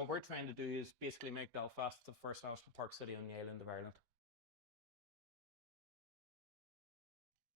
What we're trying to do is basically make Belfast the first national park city on the island of Ireland.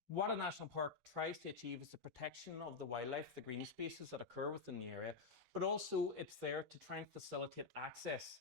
What a national park tries to achieve is the protection of the wildlife, the green spaces that occur within the area, but also it's there to try and facilitate access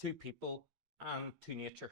to people and to nature.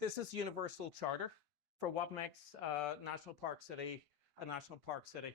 This is universal charter for what makes a national park city a national park city.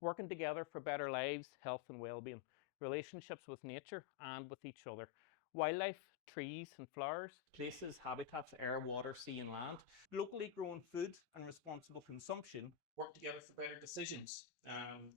Working together for better lives, health and well-being, relationships with nature and with each other, wildlife, trees and flowers, places, habitats, air, water, sea and land, locally grown food and responsible consumption work together for better decisions,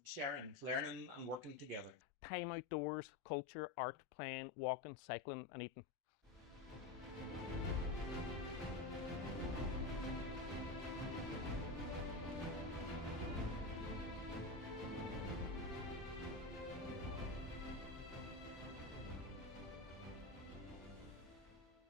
sharing, learning and working together. Time outdoors, culture, art, playing, walking, cycling and eating.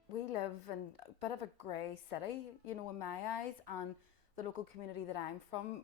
We live in a bit of a grey city, you know, in my eyes, and the local community that I'm from,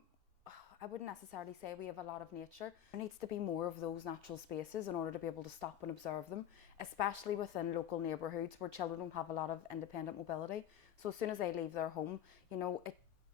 I wouldn't necessarily say we have a lot of nature. There needs to be more of those natural spaces in order to be able to stop and observe them, especially within local neighbourhoods where children don't have a lot of independent mobility. So as soon as they leave their home, you know,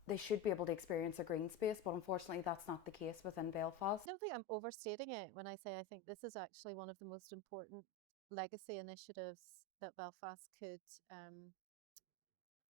they should be able to experience a green space, but unfortunately that's not the case within Belfast. I don't think I'm overstating it when I say I think this is actually one of the most important legacy initiatives that Belfast could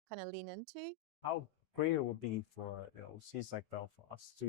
kind of lean into. How great it would be for cities like Belfast to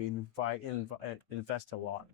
invest a lot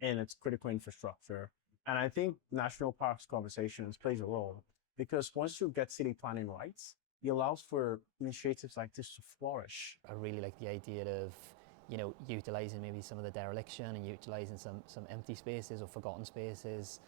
in its critical infrastructure. And I think national parks conversations plays a role because once you get city planning rights, it allows for initiatives like this to flourish. I really like the idea of, utilizing maybe some of the dereliction and utilizing some empty spaces or forgotten spaces.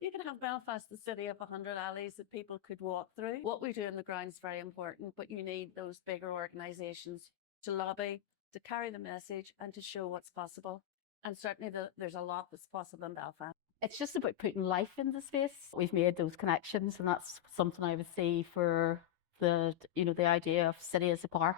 You can have Belfast, the city of 100 alleys that people could walk through. What we do in the ground is very important, but you need those bigger organisations to lobby, to carry the message and to show what's possible. And certainly there's a lot that's possible in Belfast. It's just about putting life into space. We've made those connections, and that's something I would say for the idea of city as a park.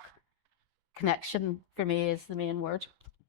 Connection for me is the main word.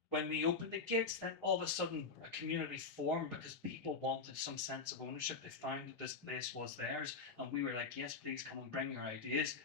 When we opened the gates, then all of a sudden a community formed because people wanted some sense of ownership. They found that this place was theirs, and we were like, yes, please come and bring your ideas.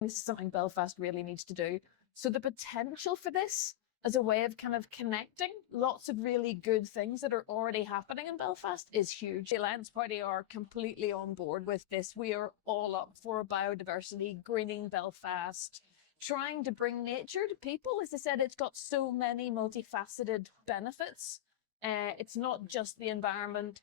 This is something Belfast really needs to do. So the potential for this as a way of kind of connecting lots of really good things that are already happening in Belfast is huge. The Alliance Party are completely on board with this. We are all up for biodiversity, greening Belfast, trying to bring nature to people. As I said, it's got so many multifaceted benefits. It's not just the environment,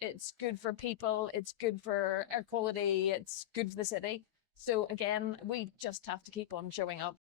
it's good for people, it's good for air quality, it's good for the city. So again, we just have to keep on showing up.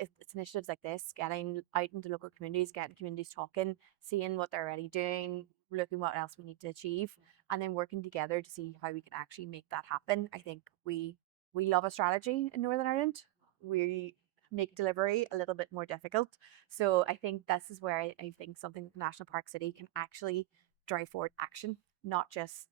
It's initiatives like this, getting out into local communities, getting communities talking, seeing what they're already doing, looking what else we need to achieve, and then working together to see how we can actually make that happen. I think we love a strategy in Northern Ireland. We make delivery a little bit more difficult. So I think this is where I think something like National Park City can actually drive forward action, not just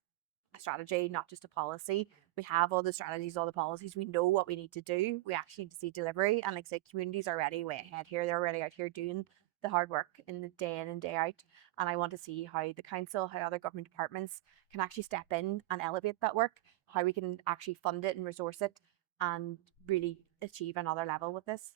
a strategy, not just a policy. We have all the strategies, all the policies. We know what we need to do. We actually need to see delivery. And like I said, communities are already way ahead here. They're already out here doing the hard work in the day in and day out. And I want to see how the council, how other government departments can actually step in and elevate that work, how we can actually fund it and resource it and really achieve another level with this.